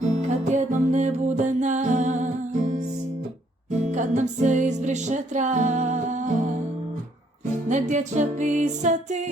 Kad jednom ne bude nas, kad nam se izbriše trag, negdje će pisati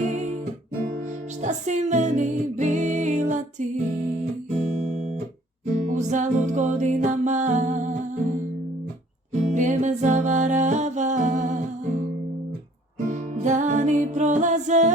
šta si meni bila ti. Uzalud godinama vrijeme zavarava, dani prolaze,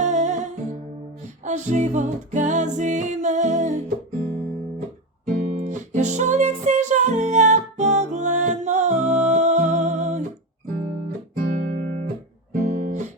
a život gazi me. Još uvijek si želja pogled moj,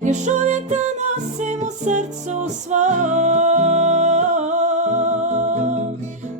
još uvijek te nosim u srcu svom.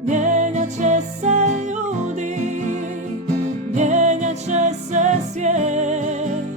Mijenjat će se ljudi, mijenjat će se svijet,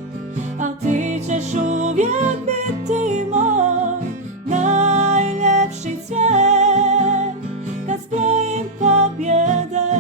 a ti ćeš uvijek biti moj najljepši cvijet. Kad zbrojim pobjede,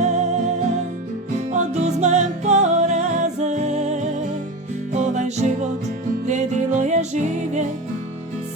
oduzmem poraze, ovaj život vrijedilo je živjet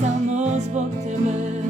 samo zbog tebe.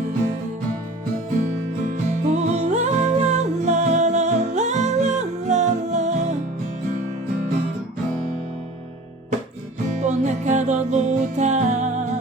Ponekad odlutam,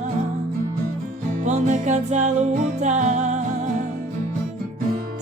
ponekad zalutam,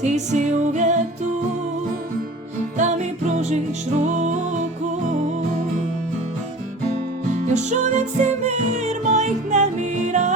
ti si uvijek tu da mi pružiš ruku. Još uvijek si mir mojih nemira,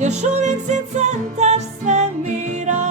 još uvijek si centar svemira.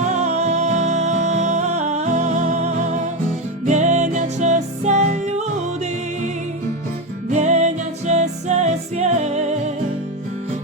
Mijenjat će se ljudi, mijenjat će se svijet,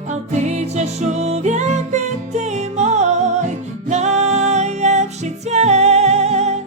a ti ćeš uvijek biti moj najljepši cvijet.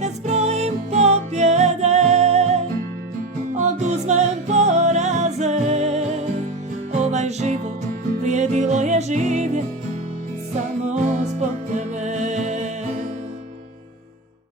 Kad zbrojim pobjede, oduzmem poraze, ovaj život vrijedilo je živjet samo zbog tebe.